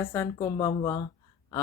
皆さん、こんばんは。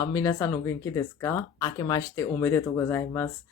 皆さんお元気ですか？明けましておめでとうございます。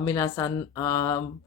皆さん、今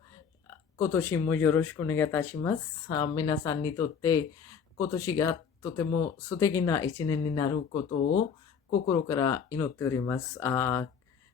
年もよろしくお願いいたします。皆さんにとって今年がとても素敵な一年になることを心から祈っております。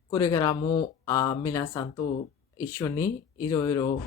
これからも皆さんと一緒にいろいろ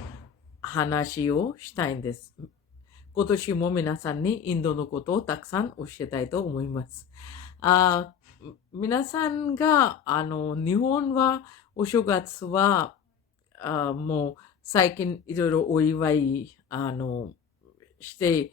話をしたいんです。今年も皆さんにインドのことをたくさん教えたいと思います。あ皆さんが、日本はお正月は、もう最近いろいろお祝い、して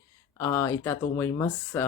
いたと思います。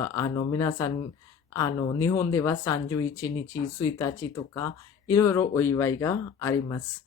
皆さん、日本では31日、1日とか、いろいろお祝いがあります。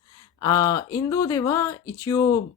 インドでは一応、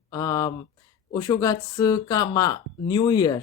お正月か、ニューイヤー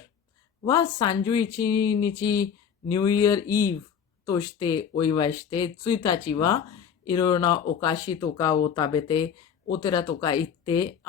は31日、ニューイヤーイブとしてお祝いして、1日はいろいろなお菓子とかを食べて、お寺とか行って、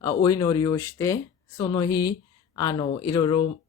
お祈りをして、その日、いろいろ、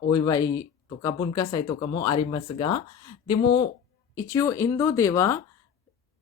お祝いとか文化祭とかもありますが、でも、一応インドでは、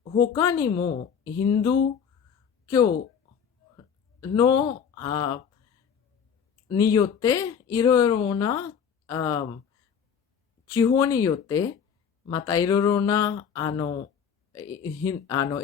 他にもヒンドゥー教の、によって、いろいろな、地方によって、またいろいろな、イ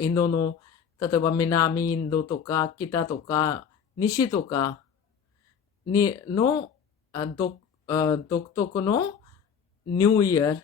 ンドの、例えば南インドとか北とか西とかの独特のニューイヤ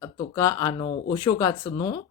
ーとか、お正月の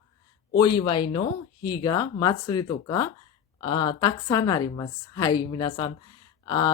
お祝いの日が、祭りとか、たくさんあります。はい、皆さん。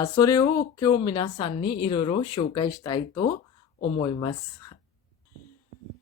それを今日皆さんにいろいろ紹介したいと思います。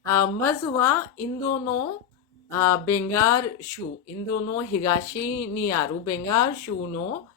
まずは、インドのベンガール州、インドの東にあるベンガール州の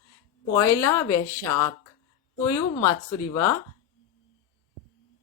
ポイラ・ベシャークという祭りは、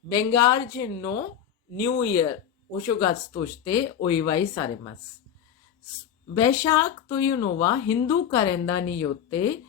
ベンガール人のニューイヤー、お正月としてお祝いされます。ベシャークというのは、ヒンドゥーカレンダーによって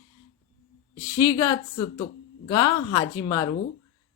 4月とが始まる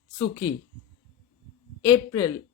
月、エイプリル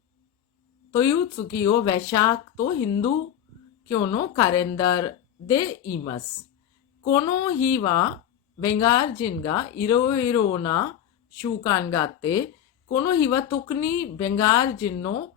という月をベシャークとヒンドゥー教のカレンダーで言います。この日は、ベンガール人がいろいろな習慣があって、この日は特にベンガール人の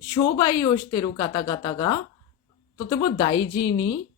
商売をしている方々がとても大事に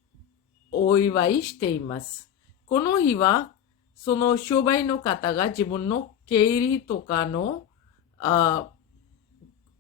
お祝いしています。この日は、その商売の方が自分の経理とかの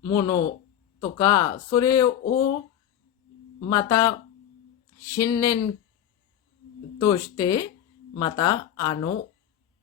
ものとか、それをまた新年として、また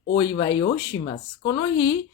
お祝いをします。この日、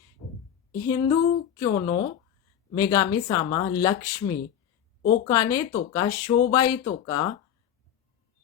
ヒンドゥー教の女神様、ラクシミ、お金とか商売とか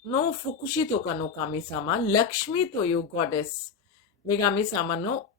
の福祉とかの神様、ラクシミというゴデス、女神様の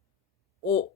を、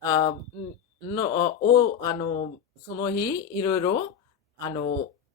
あの、その日、いろいろ、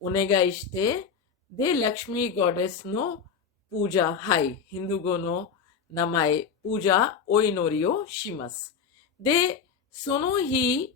お願いして、で、ラクシミゴデスのプージャ、はい、ヒンドゥー語の名前、プージャ、お祈りをします。で、その日、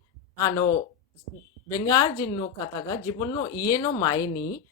ベンガー人の方が自分の家の前に、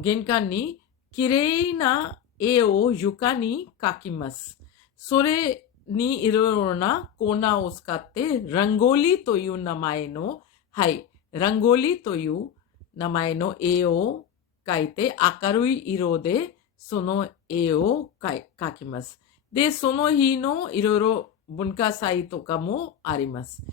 玄関に、きれいな絵を床に描きます。それにいろいろな粉を使って、ランゴリという名前の、はい、ランゴリという名前の絵を描いて、明るい色でその絵を描きます。で、その日のいろいろ文化祭とかもあります。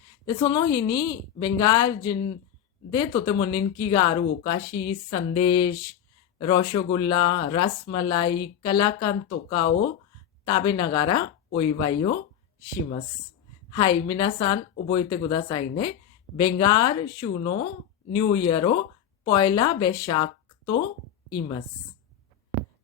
で、その日にベンガール人でとても人気があるお菓子、サンデーシ、ロショグラ、ラスマライ、カラカンとかを食べながらお祝いをします。はい、皆さん覚えてくださいね。ベンガール州のニューイヤーをポイラ・ベシャークと言います。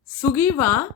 次は、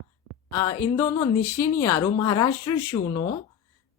インドの西にあるマハラシュラ州の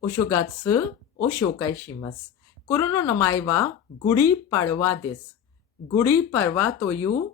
お正月を紹介します。これの名前はグリパルワです。グリパルワという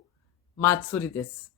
祭りです。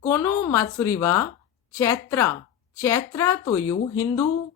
この祭りはチェトラというヒンドゥー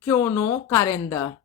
教のカレンダ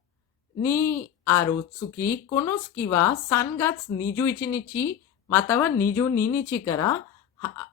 ーにある月、この月は3月21日、または22日から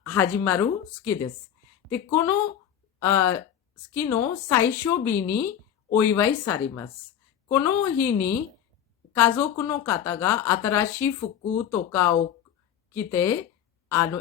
始まる月です。で、この月の最初日にお祝いされます。この日に家族の方が新しい服とかを着て、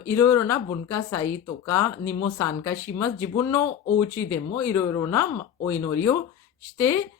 いろいろな文化祭とかにも参加します。自分のお家でもいろいろなお祈りをして、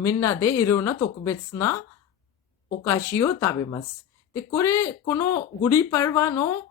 みんなでいろいろな特別なお菓子を食べます。で、このグリパルバの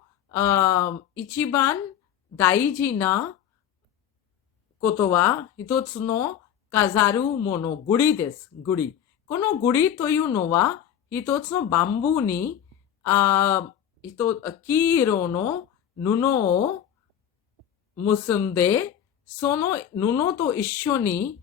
一番大事なことは、一つの飾るもの、グリです。グリ。このグリというのは、一つのバンブーに、黄色の布を結んで、その布と一緒に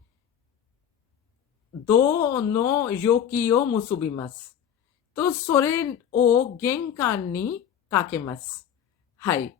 銅の容器を結びます。と、それを玄関にかけます。はい。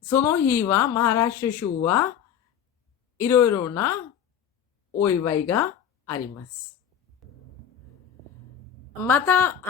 その日は、マハラシュ州はいろいろなお祝いがあります。また、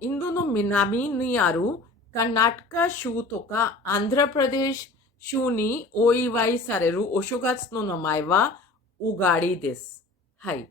インドの南にあるカーナトカ州とかアンドラプラデシュ州にお祝いされるお正月の名前はウガリです。はい。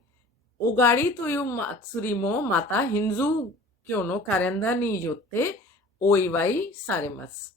ウガリという祭りもまたヒンズー教のカレンダーによってお祝いされます。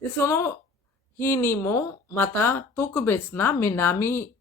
で、その日にもまた特別な南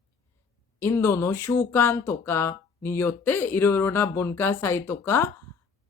インドの習慣とかによっていろいろな文化祭とか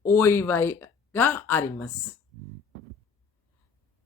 お祝いがあります。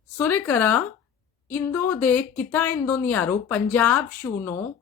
それから、インドで北インドにあるパンジャーブ州の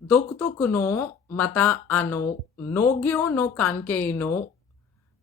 独特のまた農業の関係の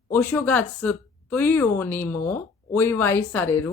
お正月というようにもお祝いされる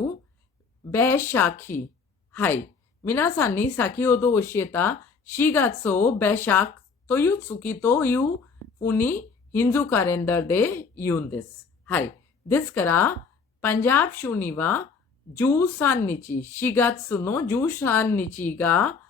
ベシャキ。はい。皆さんに先ほど教えた4月をベシャクという月というふうにヒンズーカレンダーで言うんです。はい。ですから、パンジャーブ州には13日、4月の13日が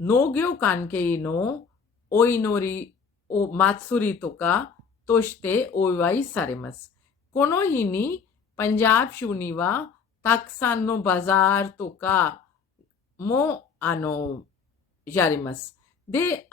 農業関係のお祈り、お祭りとかとしてお祝いされます。この日にパンジャーブ州にはたくさんのバザールとかも、やります。で、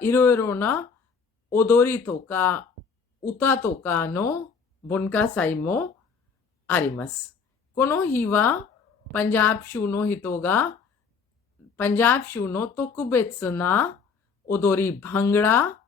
いろいろな踊りとか歌とかの文化祭もあります。この日は、パンジャーブ州の人が、パンジャーブ州の特別な踊り、バングラ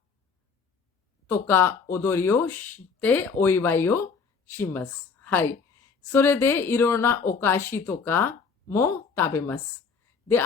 とか踊りをしてお祝いをします。はい。それでいろんなお菓子とかも食べます。で、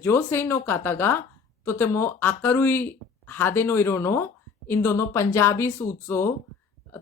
女性の方がとても明るい派手の色のインドのパンジャービースーツを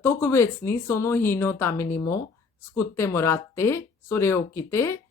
特別にその日のためにも作ってもらって、それを着て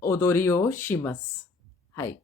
踊りをします。はい。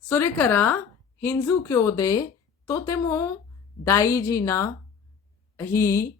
それから、ヒンズー教でとても大事な日、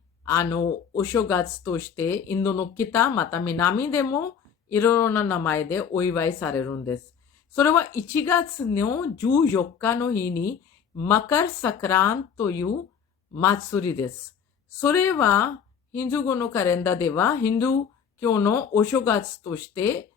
お正月として、インドの北、また南でもいろいろな名前でお祝いされるんです。それは1月の14日の日に、マカルサクランという祭りです。それは、ヒンドゥー語のカレンダーでは、ヒンドゥー教のお正月として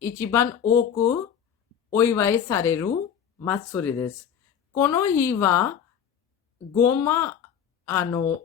一番多くお祝いされる祭りです。この日は、ごま、の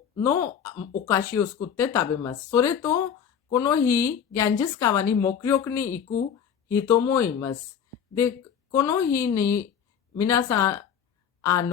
お菓子を作って食べます。それと、この日、ギャンジス川に沐浴に行く人もいます。で、この日に皆さん、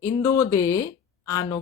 インドで、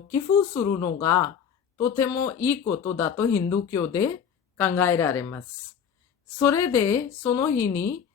寄付するのがとてもいいことだとヒンドゥー教で考えられます。それで、その日に、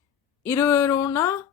いろいろな、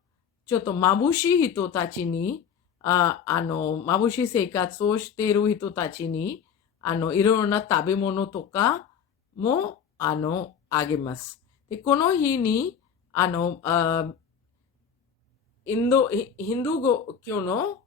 ちょっと眩しい人たちに、眩しい生活をしている人たちに、いろいろな食べ物とかも、あげます。で、この日に、ヒンドゥー教の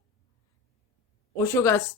お正月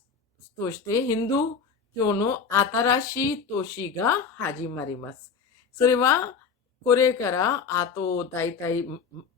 として、ヒンドゥー教の新しい年が始まります。それは、これからあと大体、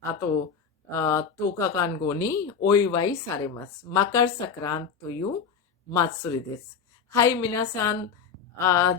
あと10日間後にお祝いされます。マカルサクランという祭りです。はい、皆さん、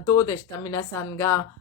どうでした皆さんが、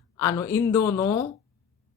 インドの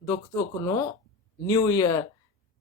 独特のニューイヤー、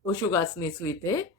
お正月について、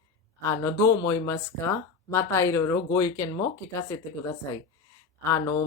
どう思いますか？またいろいろご意見も聞かせてください。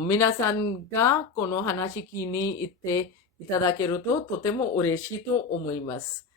皆さんがこの話聞きに行っていただけるととても嬉しいと思います。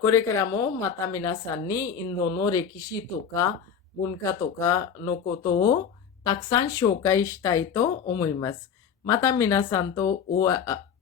これからもまた皆さんにインドの歴史とか文化とかのことをたくさん紹介したいと思います。また皆さんと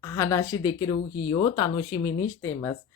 話できる日を楽しみにしています。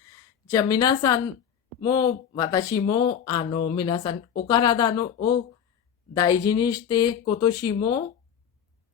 じゃあ皆さんも私も皆さんお体を大事にして今年も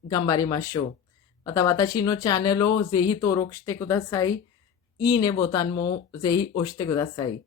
頑張りましょう。また私のチャンネルをぜひ登録してください。いいねボタンもぜひ押してください。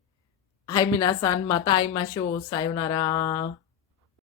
はい、皆さんまた会いましょう。さよなら。